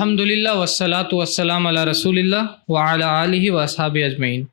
अल्हम्दुलिल्लाह वस्सलातु वस्सलाम अला रसूलिल्लाह व अला आलिहि व अस्हाबि अजमईन।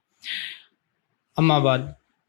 अम्मा बाद,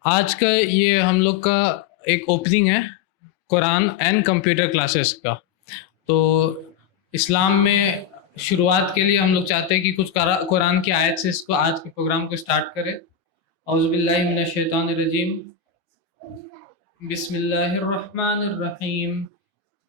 आज का ये हम लोग का एक ओपनिंग है कुरान एंड कंप्यूटर क्लासेस का। तो इस्लाम में शुरुआत के लिए हम लोग चाहते हैं कि कुछ कुरान की आयत से इसको आज के प्रोग्राम को स्टार्ट करें। औज़ु बिल्लाहि मिनश शैतानिर रजीम, बिस्मिल्लाहिर रहमानिर रहीम।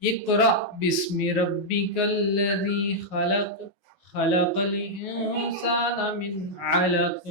इक़रा बिस्मि रब्बिकल्लज़ी खलक़, खलक़ल इंसाना मिन अलक़,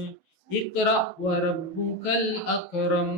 इक़रा व रब्बुकल अकरम,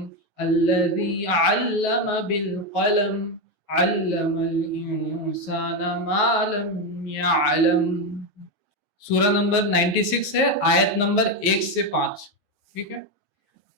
अल्लज़ी अल्लम बिल क़लम, अल्लमल इंसाना मा लम यअलम। सूरा नंबर 96 है, आयत नंबर 1 से 5। ठीक है।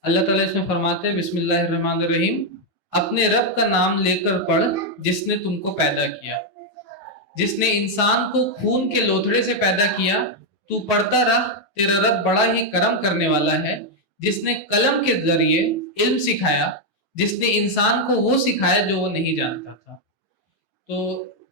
अल्लाह ताला इसमें फरमाते हैं, बिस्मिल्लाहिर्रहमानिर्रहीम, अपने रब का नाम लेकर पढ़ जिसने तुमको पैदा किया, जिसने इंसान को खून के लोथड़े से पैदा किया। तू पढ़ता रह, तेरा रब बड़ा ही करम करने वाला है। जिसने कलम के जरिए इल्म सिखाया, जिसने इंसान को वो सिखाया जो वो नहीं जानता था। तो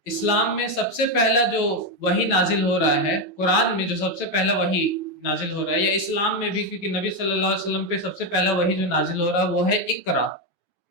इस्लाम में सबसे पहला जो वही नाजिल हो रहा है, कुरान में जो सबसे पहला वही नाजिल हो रहा है, या इस्लाम में भी, क्योंकि नबी सल्लल्लाहु अलैहि वसल्लम पे सबसे पहला वही जो नाजिल हो रहा है वो है इकरा,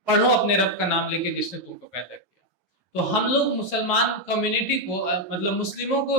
पढ़ो अपने रब का नाम लेके जिसने तुमको पैदा किया। तो हम लोग मुसलमान कम्युनिटी को, मतलब मुस्लिमों को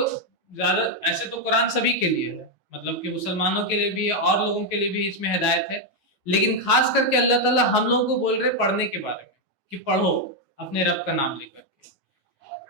ज्यादा, ऐसे तो कुरान सभी के लिए है, मतलब कि मुसलमानों के लिए भी है और लोगों के लिए भी इसमें हिदायत है, लेकिन खास करके अल्लाह ताला हम लोगों को बोल रहे पढ़ने के बारे में कि पढ़ो अपने रब का नाम लेकर के।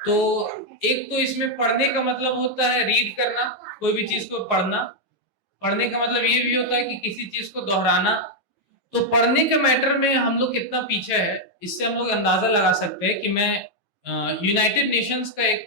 तो एक तो इसमें पढ़ने का मतलब होता है रीड करना, कोई भी चीज को पढ़ना। पढ़ने का मतलब ये भी होता है कि किसी चीज को दोहराना। तो पढ़ने के मैटर में हम लोग कितना पीछे है, इससे हम लोग अंदाजा लगा सकते हैं कि मैं यूनाइटेड नेशंस का एक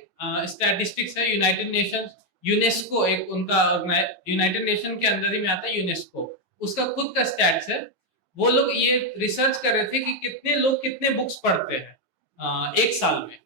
स्टैटिस्टिक्स है, यूनाइटेड नेशंस, यूनेस्को, एक उनका यूनाइटेड नेशन के अंदर ही में आता है यूनेस्को, उसका खुद का स्टैट्स है। वो लोग ये रिसर्च कर रहे थे कि कितने लोग कितने बुक्स पढ़ते हैं एक साल में।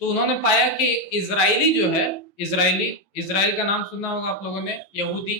तो उन्होंने पाया कि इजरायली जो है, इजराइल का नाम सुना होगा आप लोगों ने, यहूदी,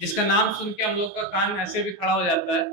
जिसका नाम सुन के हम लोग का कान ऐसे भी खड़ा हो जाता है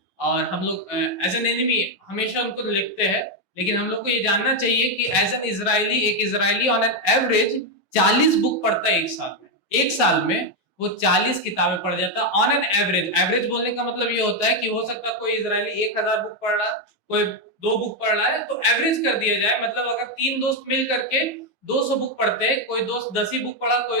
और हम लोग एज एन एनिमी हमेशा उनको लिखते हैं। लेकिन हम लोग को ये जानना चाहिए कि एज एन इजरायली, एक Israeli on an average 40 book पढ़ता है एक साल में। एक साल में वो 40 किताबें पढ़ जाता है ऑन एन एवरेज। एवरेज बोलने का मतलब ये होता है कि हो सकता है कोई इजरायली 1000 बुक पढ़ रहा है, कोई 2 बुक पढ़ रहा है, तो एवरेज कर दिया जाए। मतलब अगर 3 दोस्त मिल करके 200 बुक पढ़ते हैं, कोई दोस्त 10 ही बुक पढ़ा, कोई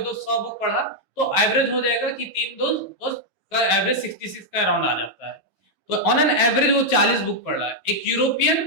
दोस्त 100 बुक पढ़ा, तो एवरेज हो जाएगा कि 3 दोस्त का एवरेज 66 का अराउंड आ जाता है। तो ऑन एन एवरेज वो 40 बुक पढ़ रहा है। एक European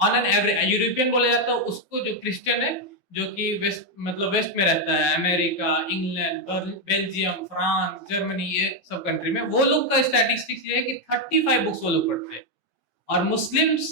on an average, European बोला जाता है उसको जो क्रिश्चियन है, जो कि वेस्ट, मतलब वेस्ट में रहता है, America, England, Belgium, France, Germany, ये सब कंट्री में, वो लोग का स्टैटिस्टिक्स ये है कि 35 बुक्स वो लोग पढ़ते हैं। और मुस्लिम्स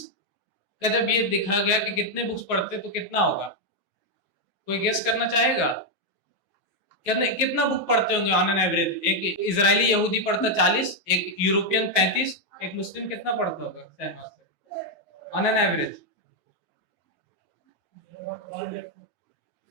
का जब ये देखा गया कि कितने बुक्स पढ़ते हैं तो कितना होगा, कोई गेस करना चाहेगा? कितना बुक पढ़ते होंगे ऑन एन एवरेज? एक इजरायली यहूदी पढ़ता 40, एक यूरोपियन 35, एक मुस्लिम कितना पढ़ता होगा ऑन एन एवरेज?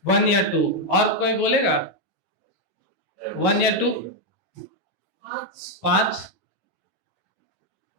1 या 2? और कोई बोलेगा 1 या 2? 5?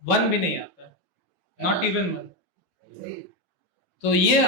1 भी नहीं आता, नॉट इवन 1। तो ये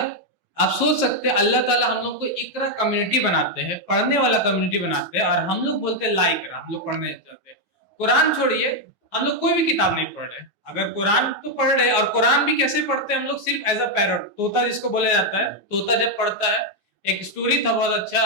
आप सोच सकते हैं, अल्लाह ताला हम लोग को इकरा कम्युनिटी बनाते हैं, पढ़ने वाला कम्युनिटी बनाते हैं, और हम लोग बोलते हैं ला इकरा, हम लोग पढ़ने चाहते हैं। कुरान छोड़िए, हम लोग कोई भी किताब नहीं पढ़ रहे। अगर कुरान तो पढ़ रहे, और कुरान भी कैसे पढ़ते हैं हम लोग? सिर्फ एज अ पैरट, तोता जिसको बोला जाता है, तोता जब पढ़ता है। एक स्टोरी था बहुत अच्छा,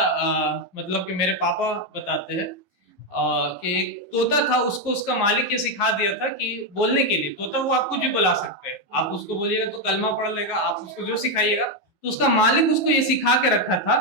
मतलब कि मेरे पापा बताते हैं कि एक तोता था, उसको उसका मालिक ये सिखा दिया था कि बोलने के लिए, तोता वो आप कुछ भी बुला सकते हैं, आप उसको बोलिएगा तो कलमा पढ़ लेगा, आप उसको जो सिखाइएगा। तो उसका मालिक उसको ये सिखा के रखा था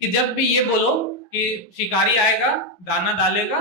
कि जब भी ये बोलो कि शिकारी आएगा, दाना डालेगा,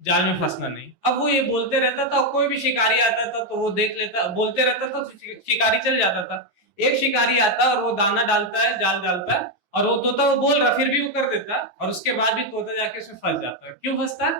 जाल में फंसना नहीं। अब वो ये बोलते रहता था, कोई भी शिकारी आता था तो वो देख लेता, बोलते रहता था तो शिकारी चल जाता था। एक शिकारी आता और वो दाना डालता है, जाल डालता है, और वो तोता वो बोल रहा, फिर भी वो कर देता, और उसके बाद भी तोता जाके उसमें फंस जाता है। क्यों फंसता?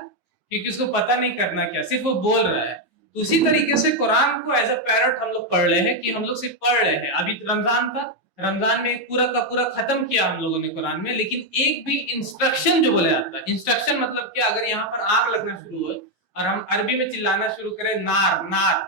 क्योंकि उसको पता नहीं करना क्या, सिर्फ वो बोल रहा है। तो उसी तरीके से कुरान को एज अ पैरट हम लोग पढ़ रहे हैं, कि हम लोग सिर्फ पढ़ रहे हैं। अभी रमजान था, रमजान में पूरा का पूरा खत्म किया हम लोगों ने कुरान में, लेकिन एक भी इंस्ट्रक्शन जो बोला जाता है, इंस्ट्रक्शन मतलब क्या? अगर यहाँ पर आग लगना शुरू हो और हम अरबी में चिल्लाना शुरू करें नार नार,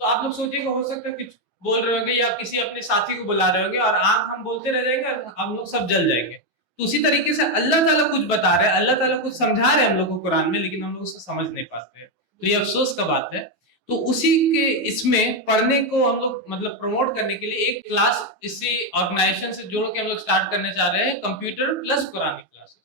तो आप लोग सोचिएगा, हो सकता है कुछ बोल रहे होंगे या किसी अपने साथी को बुला रहे होंगे और आग हम बोलते रह जाएंगे, हम लोग सब जल जाएंगे। तो उसी तरीके से अल्लाह ताला कुछ बता रहे हैं, अल्लाह ताला कुछ समझा रहे हैं हम लोग को कुरान में, लेकिन हम लोग उसको समझ नहीं पाते हैं। तो ये अफसोस का बात है। तो उसी के इसमें पढ़ने को हम लोग मतलब प्रमोट करने के लिए एक क्लास इसी ऑर्गेनाइजेशन से जोड़ के हम लोग स्टार्ट करने चाह रहे हैं, कंप्यूटर प्लस कुरानिक क्लासेस।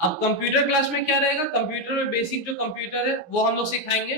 अब कंप्यूटर क्लास में क्या रहेगा, कंप्यूटर में बेसिक जो कंप्यूटर है वो हम लोग सिखाएंगे,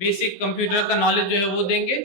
बेसिक कंप्यूटर का नॉलेज जो है वो देंगे।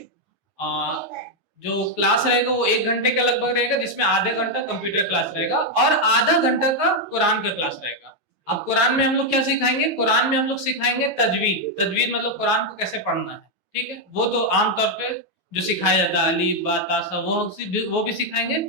जो क्लास रहेगा वो 1 घंटे का लगभग रहेगा, जिसमें आधे घंटा कंप्यूटर क्लास रहेगा और आधा घंटा का कुरान का क्लास रहेगा। अब कुरान में हम लोग क्या सिखाएंगे, कुरान में हम लोग सिखाएंगे तजवीद। तजवीद मतलब कुरान को कैसे पढ़ना है, ठीक है। वो तो आमतौर पे जो सिखाया जाता है अलीफ बा ता सा, वो भी सिखाएंगे।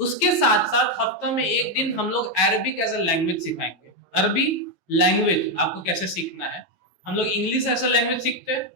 उसके साथ साथ हफ्ते में 1 दिन हम लोग अरबिक एज अ लैंग्वेज सिखाएंगे। अरबी लैंग्वेज आपको कैसे सीखना है। हम लोग इंग्लिश एज अ लैंग्वेज सीखते हैं,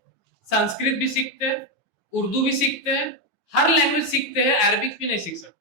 संस्कृत भी सीखते हैं, उर्दू भी सीखते हैं, हर लैंग्वेज सीखते हैं, अरबिक भी नहीं सीख सकते।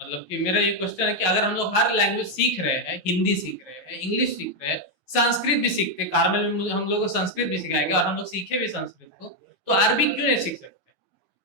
मतलब कि मेरा ये क्वेश्चन है कि अगर हम लोग हर लैंग्वेज सीख रहे हैं, हिंदी सीख रहे हैं, इंग्लिश सीख रहे हैं, संस्कृत भी सीखते हैं, कार्मेल में हम लोग को संस्कृत भी सिखाएंगे और हम लोग सीखे भी संस्कृत को, तो अरबिक क्यों नहीं सीख सकते।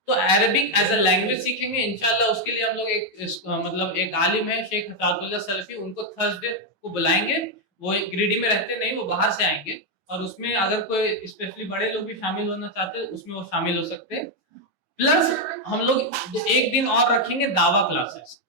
तो अरबिक एज अ लैंग्वेज सीखेंगे इंशाल्लाह। उसके लिए हम लोग मतलब एक आलिम है शेख हतातुल्लाह सलफी, उनको थर्सडे को बुलाएंगे। वो गिरिडीह में रहते नहीं, वो बाहर से आएंगे और उसमें अगर कोई स्पेशली बड़े लोग भी शामिल होना चाहते हैं उसमें वो शामिल हो सकते हैं। प्लस हम लोग 1 दिन और रखेंगे दावा क्लासेस।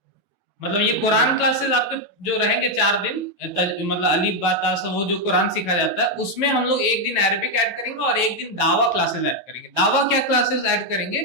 मतलब ये कुरान क्लासेस आपके जो रहेंगे 4 दिन, मतलब अलीफ बा ता सा वो जो कुरान सिखाया जाता है, उसमें हम लोग 1 दिन अरबिक ऐड करेंगे और 1 दिन दावा क्लासेस ऐड करेंगे। दावा क्या क्लासेस ऐड करेंगे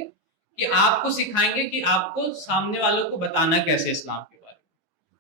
कि आपको सिखाएंगे कि आपको सामने वालों को बताना कैसे इस्लाम के बारे में।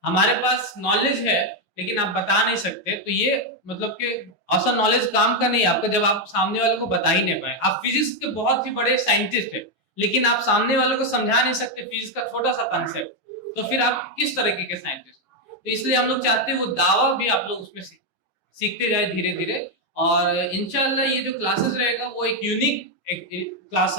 हमारे पास नॉलेज है लेकिन आप बता नहीं सकते, तो ये मतलब कि ऐसा नॉलेज काम का नहीं है आपका जब आप सामने वालों को बता ही नहीं पाए। आप फिजिक्स के बहुत ही बड़े साइंटिस्ट हैं लेकिन आप सामने वालों को समझा नहीं सकते फिजिक्स का छोटा सा कॉन्सेप्ट, तो फिर आप किस तरीके के साइंटिस्ट। तो इसलिए हम लोग चाहते हैं वो दावा भी आप लोग उसमें सीखते जाए धीरे धीरे। और इंशाल्लाह ये जो क्लासेस रहेगा वो एक यूनिक एक क्लास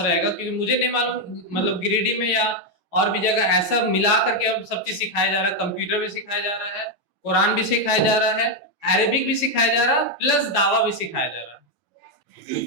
रहेगा, क्योंकि मुझे नहीं मालूम मतलब गिरिडीह में या और भी जगह ऐसा मिला करके अब सब चीज सिखाया जा रहा है। कंप्यूटर भी सिखाया जा रहा है, कुरान भी सिखाया जा रहा है, अरबिक भी सिखाया जा रहा है, प्लस दावा भी सिखाया जा रहा है।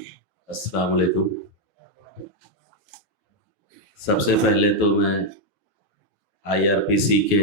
अस्सलाम वालेकुम। सबसे पहले तो मैं IRPC के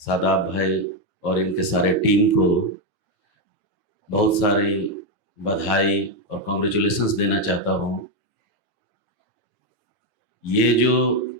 सादाब भाई और इनके सारे टीम को बहुत सारी बधाई और कॉन्ग्रेचुलेशंस देना चाहता हूँ। ये जो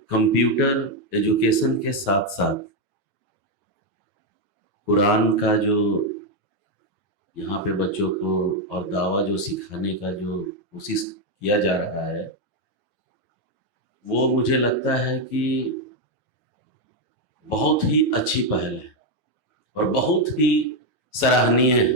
कंप्यूटर एजुकेशन के साथ साथ कुरान का जो यहाँ पे बच्चों को और दावा जो सिखाने का जो कोशिश किया जा रहा है, वो मुझे लगता है कि बहुत ही अच्छी पहल है और बहुत ही सराहनीय है।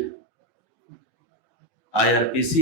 IRPC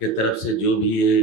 के तरफ से जो भी ये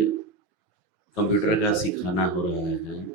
कंप्यूटर का सिखाना हो रहा है,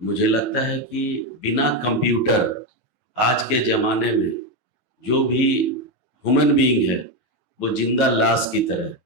मुझे लगता है कि बिना कंप्यूटर आज के ज़माने में जो भी ह्यूमन बीइंग है वो जिंदा लाश की तरह है।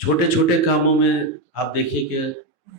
छोटे छोटे कामों में आप देखिए कि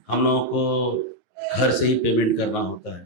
हम लोगों को घर से ही पेमेंट करना होता है,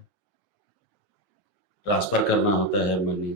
ट्रांसफ़र करना होता है मनी,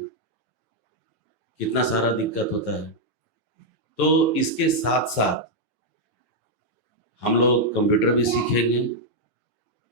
कितना सारा दिक्कत होता है। तो इसके साथ साथ हम लोग कंप्यूटर भी सीखेंगे।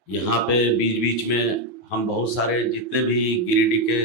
यहाँ पे बीच बीच में हम बहुत सारे जितने भी गिरिडीह के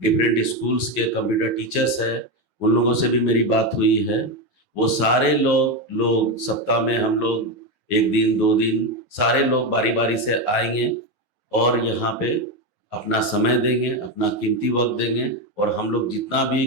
डिफरेंट स्कूल्स के कंप्यूटर टीचर्स हैं उन लोगों से भी मेरी बात हुई है। वो सारे लोग सप्ताह में हम लोग 1 दिन 2 दिन सारे लोग बारी बारी से आएंगे और यहाँ पे अपना समय देंगे, अपना कीमती वक्त देंगे और हम लोग जितना भी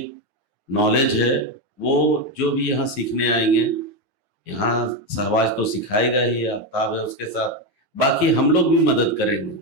नॉलेज है वो जो भी यहाँ सीखने आएंगे, यहाँ शहबाज तो सिखाएगा ही, आफ्ताब है उसके साथ, बाकी हम लोग भी मदद करेंगे।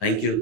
Thank you.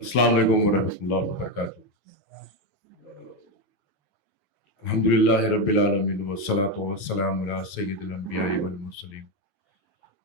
अस्सलाम वालेकुम वरहमतुल्लाहि वबरकातुहू। अल्हम्दुलिल्लाहि रब्बिल आलमीन वस्सलातु वस्सलामु अला सय्यिदिल अंबिया'i वल मुरसलीन।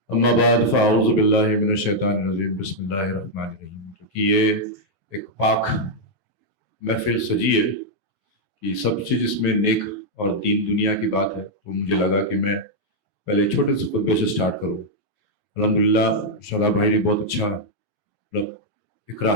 अम्मा बाद फ़अऊज़ु बिल्लाहि मिनश शैतानिर रजीम। बिस्मिल्लाहिर रहमानिर रहीम। क्योंकि ये एक पाक महफिल सजी है कि सब चीज़ इसमें नेक और दीन दुनिया की बात है, तो मुझे लगा कि मैं पहले छोटे से खुतबे से स्टार्ट करूँ। अल्हम्दुलिल्लाह शादाब भाई ने बहुत अच्छा मतलब इकरा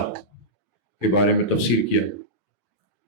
के बारे में तफसीर किया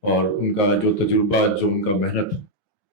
और उनका जो तजुर्बा, जो उनका मेहनत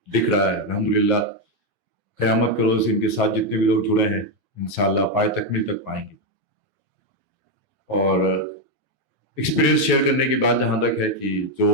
दिख रहा है, अल्हम्दुलिल्लाह क़यामत के रोज़ इनके साथ जितने भी लोग जुड़े हैं इंशाअल्लाह पाए तकमील तक पाएंगे। और एक्सपीरियंस शेयर करने की बात जहाँ तक है कि जो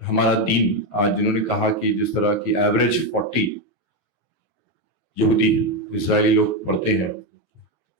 हमारा दीन आज जिन्होंने कहा कि जिस तरह की एवरेज 40 यहूदी इजरायली लोग पढ़ते हैं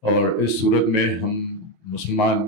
और इस सूरत में हम मुसलमान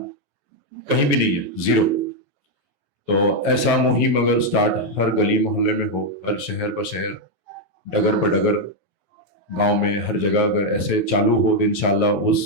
कहीं भी नहीं है, जीरो। तो ऐसा मुहिम अगर स्टार्ट हर गली मोहल्ले में हो, हर शहर पर शहर, डगर पर डगर, गांव में, हर जगह अगर ऐसे चालू हो तो इंशाल्लाह उस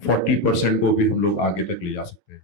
40% को भी हम लोग आगे तक ले जा सकते हैं।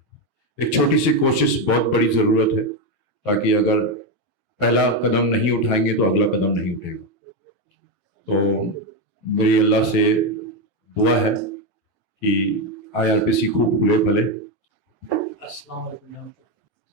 एक छोटी सी कोशिश बहुत बड़ी ज़रूरत है, ताकि अगर पहला कदम नहीं उठाएंगे तो अगला कदम नहीं उठेगा। तो मेरी अल्लाह से दुआ है कि IRPC खूब फूले फले। अस्सलाम वालेकुम।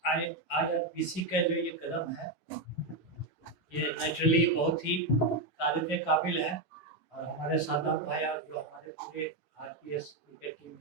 IRPC का जो ये कदम है ये नेचुरली बहुत ही तारीफ़ काबिल है और हमारे सादात भाई और जो हमारे पूरे RPS क्रिकेट टीम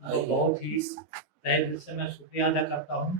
है वो बहुत ही तहे दिल से मैं शुक्रिया अदा करता हूँ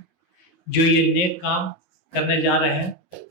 जो ये नेक काम करने जा रहे हैं।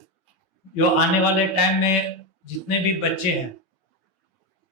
जो आने वाले टाइम में जितने भी बच्चे हैं,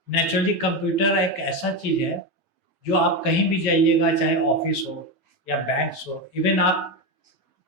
नेचुरली कंप्यूटर एक ऐसा चीज़ है जो आप कहीं भी जाइएगा, चाहे ऑफिस हो या बैंक्स हो, इवन आप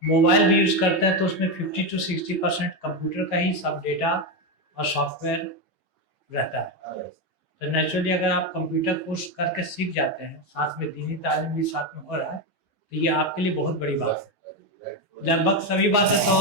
मोबाइल भी यूज़ करते हैं तो उसमें 50 to 60% कंप्यूटर का ही सब डेटा और सॉफ्टवेयर रहता है। तो नेचुरली अगर आप कंप्यूटर कोर्स करके सीख जाते हैं, साथ में दीनी तालीम भी साथ में हो रहा है, तो ये आपके लिए बहुत बड़ी बात है। लगभग सभी बातें तो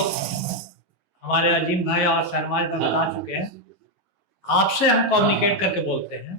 हमारे अजीम भाई और शहनवाज भाई बता चुके हैं। आपसे हम कम्युनिकेट करके बोलते हैं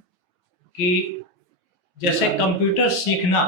कि जैसे कंप्यूटर सीखना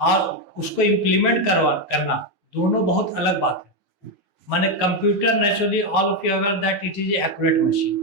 और उसको इम्प्लीमेंट करना दोनों बहुत अलग बात है। माने computer naturally all of you aware that it is accurate machine,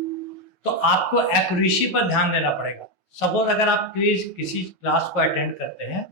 तो आपको एक्यूरेसी पर ध्यान देना पड़ेगा। सपोज अगर आप प्लीज किसी क्लास को अटेंड करते हैं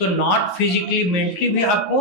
तो नॉट फिजिकली मेंटली भी आपको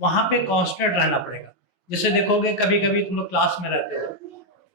वहां पे कॉन्स्टेंट रहना पड़ेगा। जैसे देखोगे कभी कभी तुम लोग क्लास में रहते हो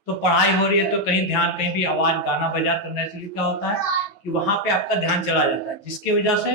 तो पढ़ाई हो रही है तो कहीं ध्यान, कहीं भी आवाज गाना बजा तो नेचुरली क्या होता है कि वहां पे आपका ध्यान चला जाता है, जिसकी वजह से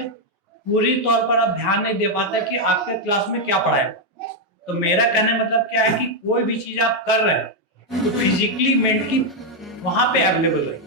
पूरी तौर पर आप ध्यान नहीं दे पाते कि आपके क्लास में क्या पढ़ाया। तो मेरा कहने मतलब क्या है कि कोई भी चीज आप कर रहे हैं तो फिजिकली मेंटली वहां पे अवेलेबल रहे।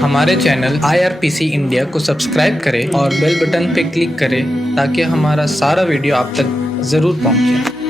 हमारे चैनल IRPC इंडिया को सब्सक्राइब करें और बेल बटन पे क्लिक करें ताकि हमारा सारा वीडियो आप तक ज़रूर पहुंचे।